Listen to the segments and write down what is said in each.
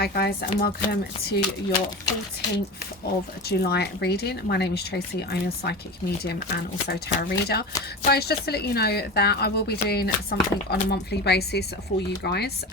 Hi guys, and welcome to your 14th of July reading. My name is Tracy. I'm a psychic medium and also tarot reader. Guys, just to let you know that I will be doing something on a monthly basis for you guys.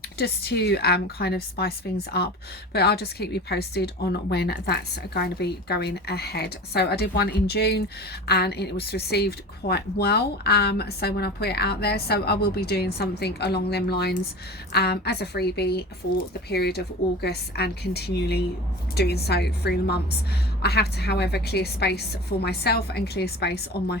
Just to kind of spice things up, but I'll just keep you posted on when that's going to be going ahead. So I did one in June and it was received quite well, so when I put it out there, so I will be doing something along them lines as a freebie for the period of August and continually doing so through the months. I have to, however, clear space for myself and clear space on my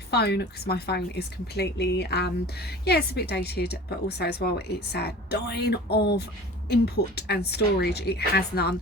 phone because my phone is completely yeah, it's a bit dated, but also as well it's dying of input and storage. It has none.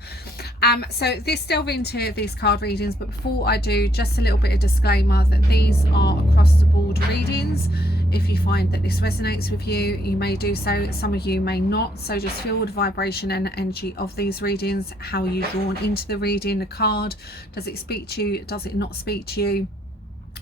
So this delve into these card readings, but before I do, just a little bit of disclaimer that these are across the board readings. If you find that this resonates with you, you may do so. Some of you may not, so just feel the vibration and energy of these readings. How are you drawn into the reading, the card? Does it speak to you? Does it not speak to you?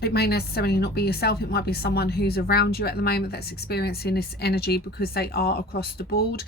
It may necessarily not be yourself. It might be someone who's around you at the moment that's experiencing this energy, because they are across the board.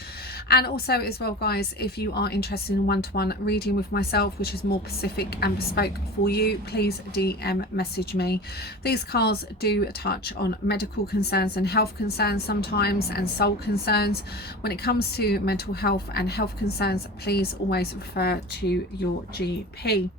And also as well, guys, if you are interested in one-to-one reading with myself, which is more specific and bespoke for you, please DM message me. These cards do touch on medical concerns and health concerns sometimes, and soul concerns. When it comes to mental health and health concerns, please always refer to your GP.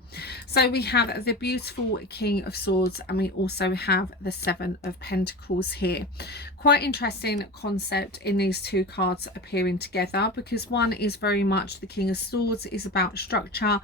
So we have the beautiful King of Swords, and we also have the Seven of Pentacles here. Quite interesting concept in these two cards appearing together, because one is very much, the King of Swords is about structure,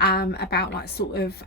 about like sort of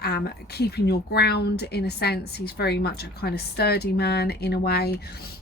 keeping your ground in a sense. He's very much a kind of sturdy man in a way,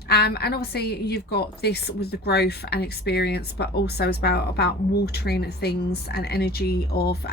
and obviously you've got this with the growth and experience, but also it's about watering things and energy of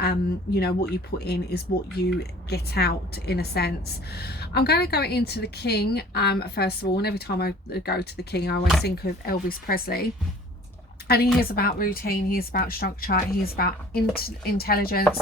you know, what you put in is what you get out in a sense. I'm going to go into the King first of all, and every time I go to the King I always think of Elvis Presley. And he is about routine, he is about structure, he is about intelligence,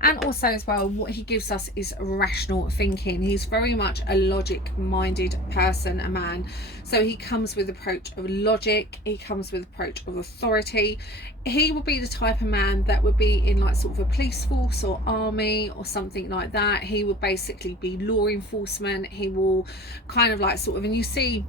and also as well what he gives us is rational thinking. He's very much a logic minded person, a man. So he comes with approach of logic, he comes with approach of authority. He will be the type of man that would be in like sort of a police force or army or something like that. He will basically be law enforcement. He will kind of like sort of, and you see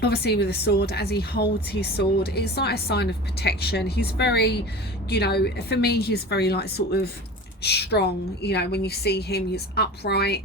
obviously with the sword, as he holds his sword, it's like a sign of protection. He's very, you know, for me he's very like sort of strong. You know, when you see him, he's upright.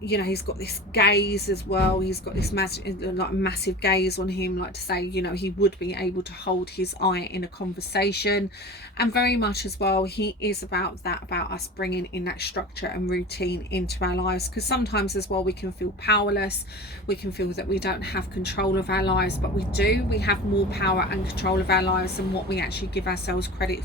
You know, he's got this gaze as well. He's got this massive gaze on him, like to say, you know, he would be able to hold his eye in a conversation. And very much as well, he is about that, about us bringing in that structure and routine into our lives, because sometimes as well we can feel powerless. We can feel that we don't have control of our lives, but we do. We have more power and control of our lives than what we actually give ourselves credit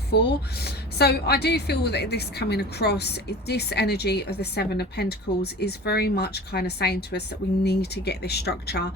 for. So I do feel that this coming across, this energy of the Seven of Pentacles is very much kind of saying to us that we need to get this structure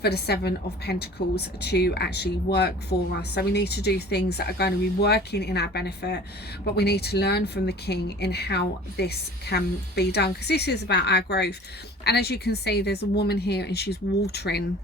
for the Seven of Pentacles to actually work for us. So we need to do things that are going to be working in our benefit, but we need to learn from the King in how this can be done, because this is about our growth. And as you can see, there's a woman here and she's watering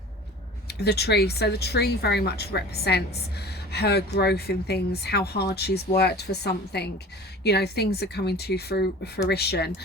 the tree. So the tree very much represents her growth in things, how hard she's worked for something, you know, things are coming to fruition.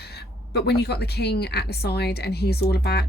But when you've got the King at the side, and he's about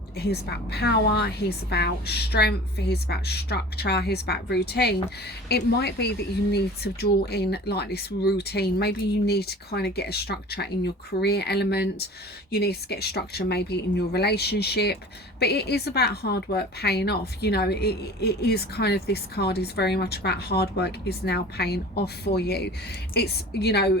power, he's about strength, he's about structure, he's about routine, it might be that you need to draw in like this routine. Maybe you need to kind of get a structure in your career element, you need to get structure maybe in your relationship, but it is about hard work paying off. You know, it is kind of, this card is very much about hard work is now paying off for you. It's, you know,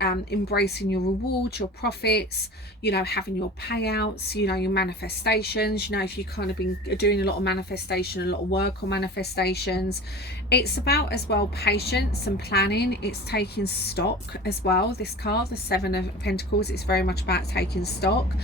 embracing your rewards, your profits, you know, having your payouts, you know, your manifestations. You know, if you've kind of been doing a lot of manifestation, a lot of work on manifestations, it's about as well patience and planning. It's taking stock as well. This card, the Seven of Pentacles, it's very much about taking stock.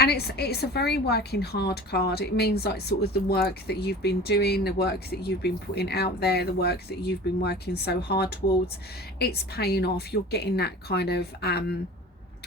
And it's a very working hard card. It means like sort of the work that you've been doing, the work that you've been putting out there, the work that you've been working so hard towards, it's paying off. You're getting that kind of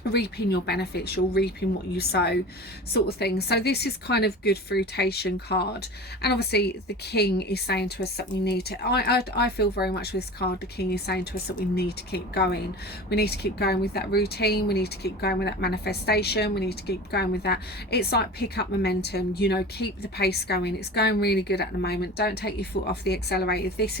reaping your benefits, you're reaping what you sow, sort of thing. So this is kind of good fruitation card. And obviously the king is saying to us that we need to, I feel very much with this card, the king is saying to us that we need to keep going. We need to keep going with that routine, we need to keep going with that manifestation, we need to keep going with that. It's like pick up momentum, you know, keep the pace going. It's going really good at the moment. Don't take your foot off the accelerator. This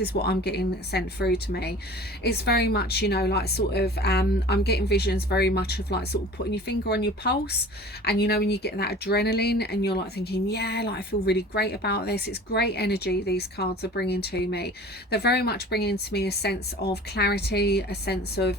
is what I'm getting sent through to me. It's very much, you know, like sort of I'm getting visions very much of like sort of putting your finger on your pulse, and you know, when you get that adrenaline and you're like thinking, yeah, like I feel really great about this. It's great energy these cards are bringing to me. They're very much bringing to me a sense of clarity, a sense of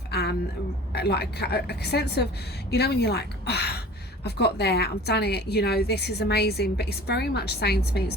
like a sense of, you know, when you're like, oh, I've got there, I've done it, you know, this is amazing. But it's very much saying to me,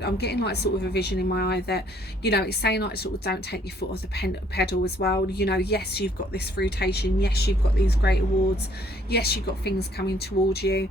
I'm getting like sort of a vision in my eye that, you know, it's saying like sort of don't take your foot off the pedal as well. You know, yes, you've got this fruitation, yes, you've got these great awards, yes, you've got things coming towards you,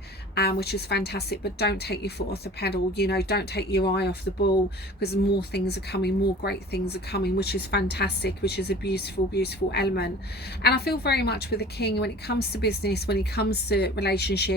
which is fantastic, but don't take your foot off the pedal. You know, don't take your eye off the ball, because more things are coming, more great things are coming, which is fantastic, which is a beautiful, beautiful element. And I feel very much with the king, when it comes to business, when it comes to relationships,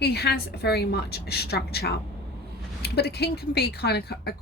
he has very much a structure. But the king can be kind of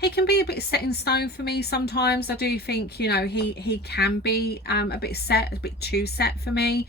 he can be a bit set in stone for me sometimes. I do think, you know, he can be a bit set, a bit too set for me.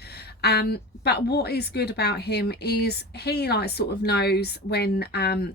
But what is good about him is he like sort of knows when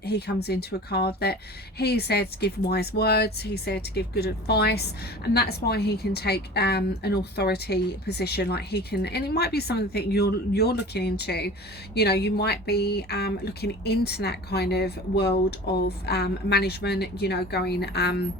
he comes into a card that he's there to give wise words, he's there to give good advice, and that's why he can take an authority position. Like he can, and it might be something that you're looking into, you know, you might be looking into that kind of world of management, you know, going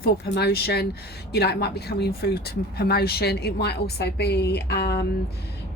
for promotion. You know, it might be coming through to promotion. It might also be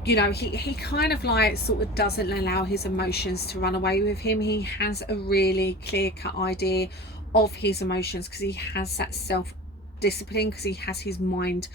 you know, he kind of like sort of doesn't allow his emotions to run away with him. He has a really clear-cut idea of his emotions, because he has that self-discipline, because he has his mind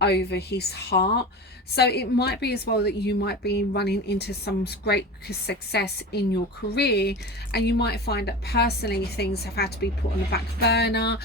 over his heart. So it might be as well that you might be running into some great success in your career, and you might find that personally things have had to be put on the back burner.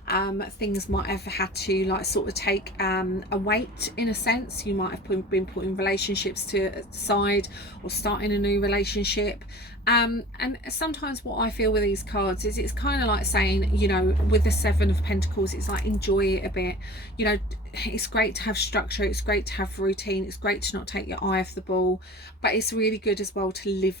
Things might have had to like sort of take a weight in a sense. You might have been putting relationships to the side, or starting a new relationship. And sometimes what I feel with these cards is it's kind of like saying, you know, with the Seven of Pentacles, it's like enjoy it a bit. You know, it's great to have structure, it's great to have routine, it's great to not take your eye off the ball, but it's really good as well to live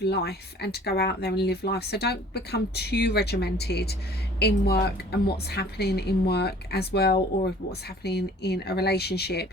life and to go out there and live life. So don't become too regimented in work and what's happening in work as well, or what's happening in a relationship.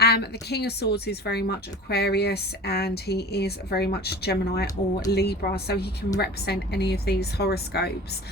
The King of Swords is very much Aquarius, and he is very much Gemini or Libra, so he can represent any of these horoscopes.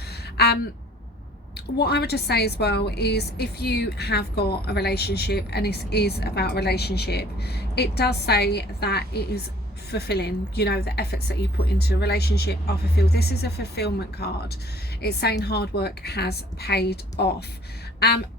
What I would just say as well is, if you have got a relationship and this is about relationship, it does say that it is fulfilling. You know, the efforts that you put into a relationship are fulfilled. This is a fulfillment card. It's saying hard work has paid off.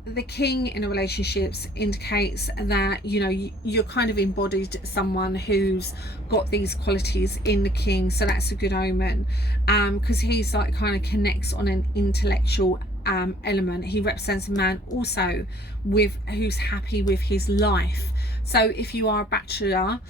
The king in a relationships indicates that, you know, you're kind of embodied someone who's got these qualities in the king, so that's a good omen, because he's like kind of connects on an intellectual element. He represents a man also who's happy with his life. So if you are a bachelor,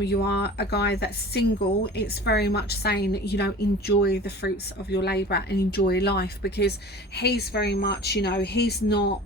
you are a guy that's single, it's very much saying that, you know, enjoy the fruits of your labor and enjoy life, because he's very much, you know, he's not,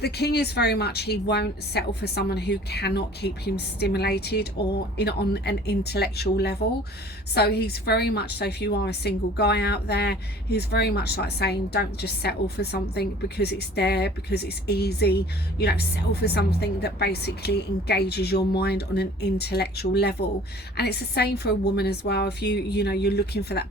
the king is very much, he won't settle for someone who cannot keep him stimulated or on an intellectual level. So he's very much, so if you are a single guy out there, he's very much like saying, don't just settle for something because it's there, because it's easy. You know, settle for something that basically engages your mind on an intellectual level. And it's the same for a woman as well. If you know, you're looking for that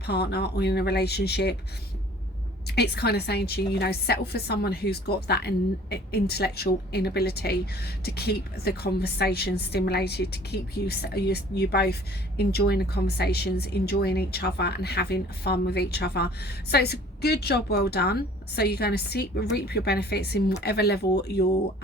partner or in a relationship, it's kind of saying to you, you know, settle for someone who's got that intellectual inability to keep the conversation stimulated, to keep you both enjoying the conversations, enjoying each other and having fun with each other. So it's a good job, well done. So you're going to reap your benefits in whatever level your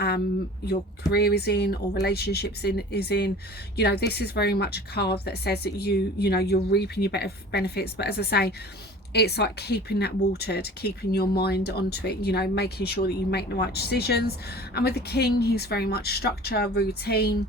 career is in, or relationships is in. You know, this is very much a card that says that you know, you're reaping your benefits. But as I say, it's like keeping that watered, keeping your mind onto it, you know, making sure that you make the right decisions. And with the king, he's very much structure, routine.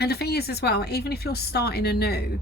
And the thing is as well, even if you're starting anew,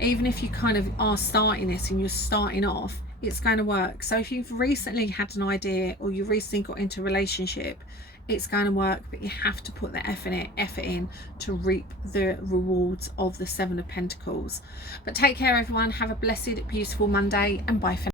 even if you kind of are starting this and you're starting off, it's going to work. So if you've recently had an idea or you recently got into a relationship, it's going to work, but you have to put the effort in to reap the rewards of the Seven of Pentacles. But take care everyone, have a blessed, beautiful Monday, and bye for now.